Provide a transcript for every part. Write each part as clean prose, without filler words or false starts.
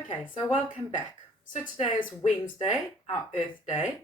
Okay, so welcome back. So today is Wednesday, our Earth Day.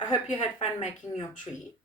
I hope you had fun making your tree.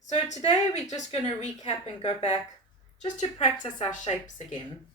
So today we're just going to recap and go back just to practice our shapes again.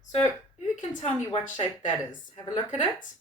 So who can tell me what shape that is? Have a look at it.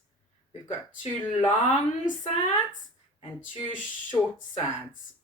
We've got two long sides and two short sides.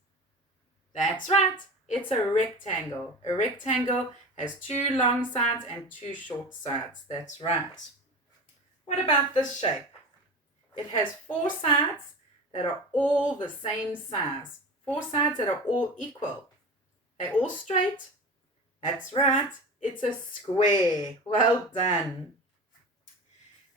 That's right. It's a rectangle. A rectangle has two long sides and two short sides. That's right. What about this shape? It has four sides that are all the same size. Four sides that are all equal. They're all straight. That's right. It's a square. Well done.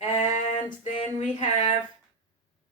And then we have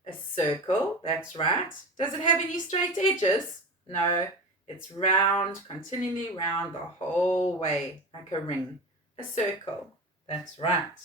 a circle. That's right. Does it have any straight edges? No. It's round, continually round the whole way, like a ring. A circle. That's right.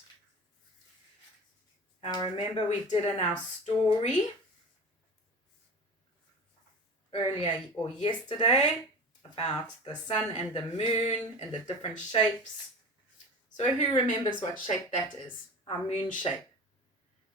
Now remember we did in our story earlier or yesterday about the sun and the moon and the different shapes. So who remembers what shape that is? Our moon shape.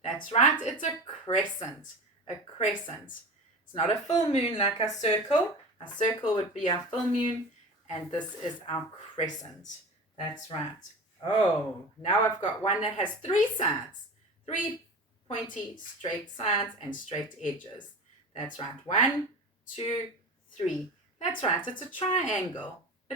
That's right, it's a crescent. A crescent. It's not a full moon like a circle. A circle would be our full moon, and this is our crescent. That's right. Oh, now I've got one that has three sides. Three pointy straight sides and straight edges. That's right. 1, 2, 3. That's right. It's a triangle. A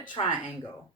triangle.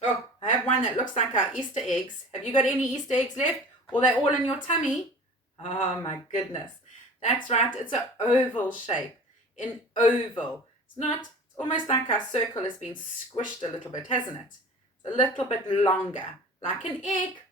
Oh, I have one that looks like our Easter eggs. Have you got any Easter eggs left? Or they're all in your tummy? Oh my goodness. That's right. It's an oval shape. An oval. It's almost like our circle has been squished a little bit, hasn't it? It's a little bit longer. Like an egg.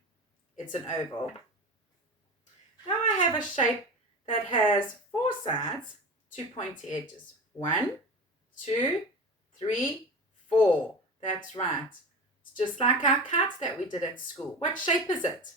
It's an oval. Now I have a shape that has four sides, two pointy edges. 1, 2, 3, 4. That's right. It's just like our kites that we did at school. What shape is it?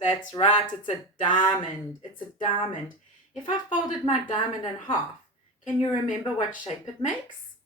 That's right. It's a diamond. It's a diamond. If I folded my diamond in half, can you remember what shape it makes?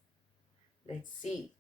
Let's see.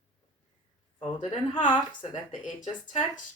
Fold it in half so that the edges touch.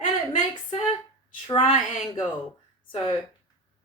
And it makes a triangle. So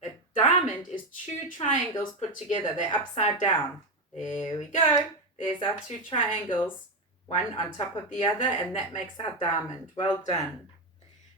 a diamond is two triangles put together. They're upside down. There we go. There's our two triangles. One on top of the other, and that makes our diamond. Well done.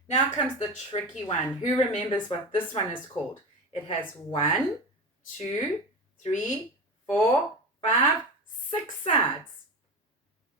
Now comes the tricky one. Who remembers what this one is called? It has 1, 2, 3, 4, 5, 6 sides.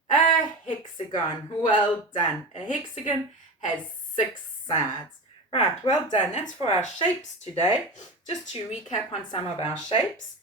A hexagon. Well done. A hexagon has 6 sides. Right, well done. That's for our shapes today. Just to recap on some of our shapes.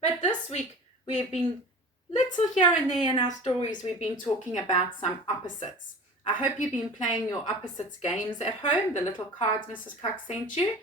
But this week we have been little here and there in our stories. We've been talking about some opposites. I hope you've been playing your opposites games at home, the little cards Mrs. Cox sent you,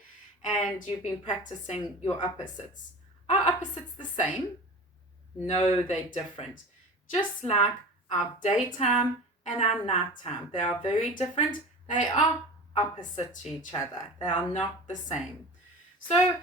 and you've been practicing your opposites. Are opposites the same? No, they're different. Just like our daytime and our nighttime. They are very different. They are opposite to each other. They are not the same. So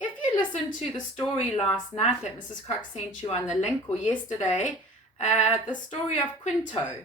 if you listened to the story last night that Mrs. Cox sent you on the link, or yesterday, the story of Quinto,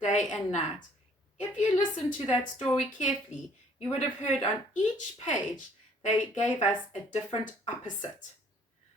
day and night. If you listened to that story carefully, you would have heard on each page they gave us a different opposite.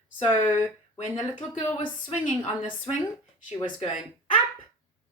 So when the little girl was swinging on the swing, she was going up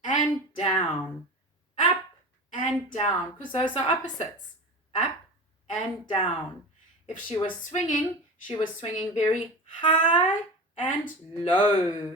and down, because those are opposites, up and down. If she was swinging very high and low,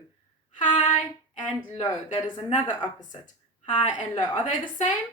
high and low. That is another opposite, high and low. Are they the same?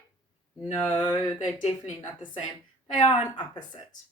No, they're definitely not the same. They are an opposite.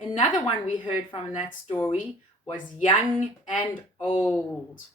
Another one we heard from that story was young and old.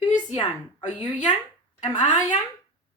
Who's young? Are you young? Am I young?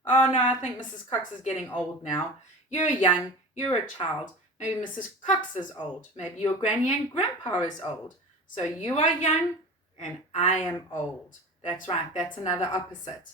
Oh no, I think Mrs. Cox is getting old now. You're young. You're a child. Maybe Mrs. Cox is old. Maybe your granny and grandpa is old. So you are young and I am old. That's right. That's another opposite.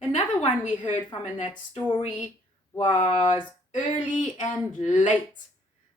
Another one we heard from in that story was early and late.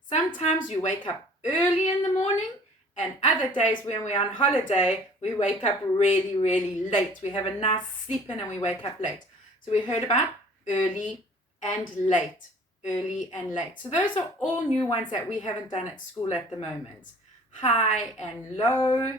Sometimes you wake up early in the morning, and other days when we're on holiday, we wake up really, really late. We have a nice sleep in and we wake up late. So we heard about early and late. Early and late. So those are all new ones that we haven't done at school at the moment. High and low,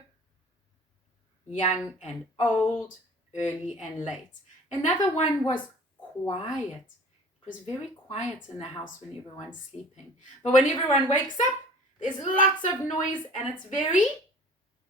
young and old, early and late. Another one was quiet. It was very quiet in the house when everyone's sleeping. But when everyone wakes up, there's lots of noise and it's very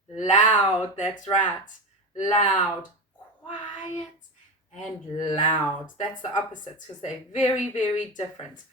loud. That's right. Loud. Quiet and loud. That's the opposites because they're very, very different.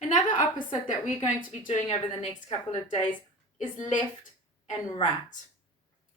Another opposite that we're going to be doing over the next couple of days is left and right.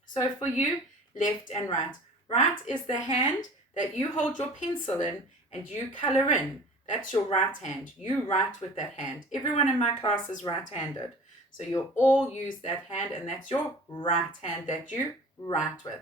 So for you, left and right. Right is the hand that you hold your pencil in and you color in. That's your right hand. You write with that hand. Everyone in my class is right-handed. So you'll all use that hand and that's your right hand that you write with.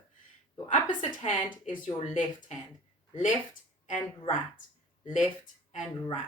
Your opposite hand is your left hand. Left and right. Left and right.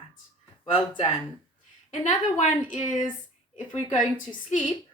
Well done. Another one is if we're going to sleep,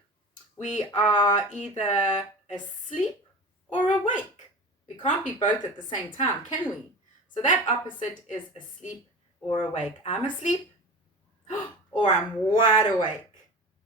we are either asleep or awake. We can't be both at the same time, can we? So that opposite is asleep or awake. I'm asleep or I'm wide awake.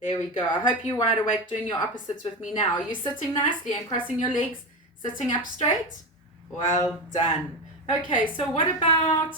There we go. I hope you're wide awake doing your opposites with me now. Are you sitting nicely and crossing your legs, sitting up straight? Well done. Okay, so what about,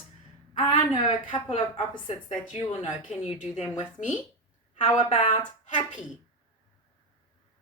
I know a couple of opposites that you will know. Can you do them with me? How about happy?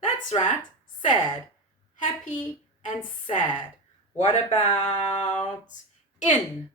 That's right, sad. Happy and sad. What about in?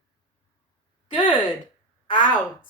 Good. Out.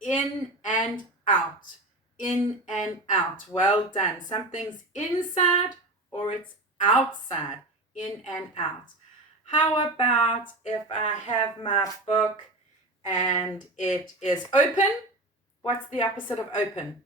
In and out. In and out. Well done. Something's inside or it's outside. In and out. How about if I have my book and it is open? What's the opposite of open?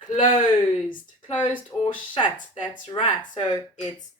Closed. Closed or shut. That's right. So it's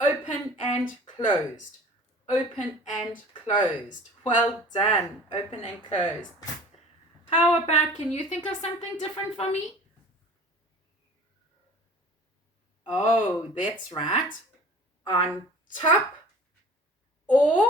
open and closed. Open and closed. Well done. Open and closed. How about, can you think of something different for me? Oh, that's right. On top or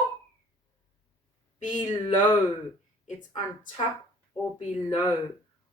below. It's on top or below.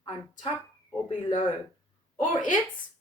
On top or below. Or it's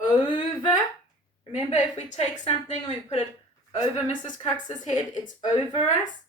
over. Remember, if we take something and we put it over Mrs. Cox's head, it's over us.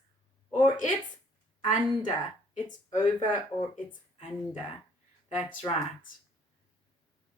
Or it's under. It's over or it's under. That's right.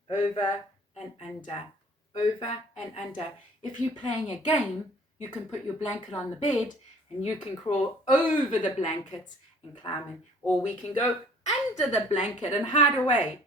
Over and under. Over and under. If you're playing a game, you can put your blanket on the bed and you can crawl over the blankets and climb in. Or we can go under the blanket and hide away.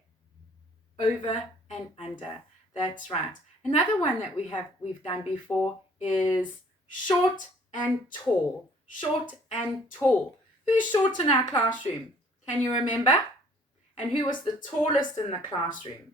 Over and under. That's right. Another one that we've done before is short and tall. Short and tall. Who's short in our classroom? Can you remember? And who was the tallest in the classroom?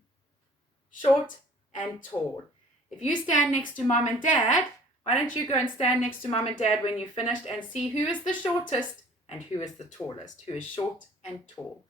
Short and tall. If you stand next to mom and dad, why don't you go and stand next to mom and dad when you're finished and see who is the shortest and who is the tallest, who is short and tall.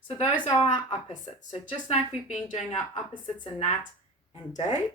So those are our opposites. So just like we've been doing our opposites in night and day.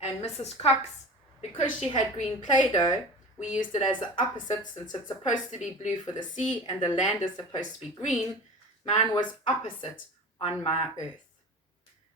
And Mrs. Cox, because she had green Play-Doh, we used it as the opposite since it's supposed to be blue for the sea and the land is supposed to be green. Mine was opposite on my earth.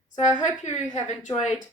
So I hope you have enjoyed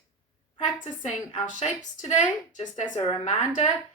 practicing our shapes today, just as a reminder